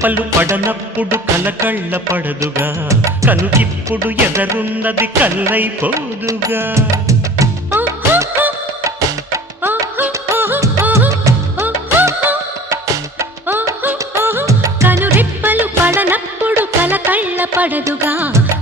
రెప్పలు పడనప్పుడు కలకళ్ళ పడదుగా కనుకిప్పుడు ఎదరున్నది కల్లైపోదుగా కనురెప్పలు పడనప్పుడు కలకళ్ళ పడదుగా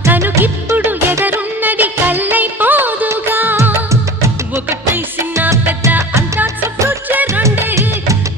కనుకిప్పుడు ఎదరున్నది కల్లైపోదుగా ఒకటై చిన్న పెద్ద అంతా చుట్టూ చేరండి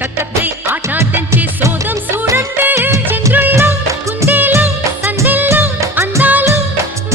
తక్కతై ఆటాడించి సోదం చూడండి చంద్రుల్లో కుందేలో సందెల్లో అందాలు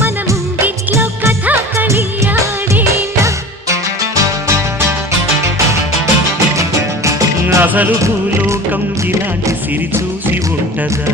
మన ముంగిట్లో కథ కలియాడేనా అసలు భూలోకం ఇలాంటి సిరి చూసి ఉంటదా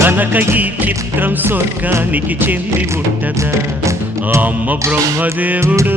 కనుక ఈ చిత్రం స్వర్గానికి చెంది ఉంటదా అమ్మ బ్రహ్మదేవుడు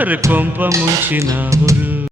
అరే కొంప ముంచినావురు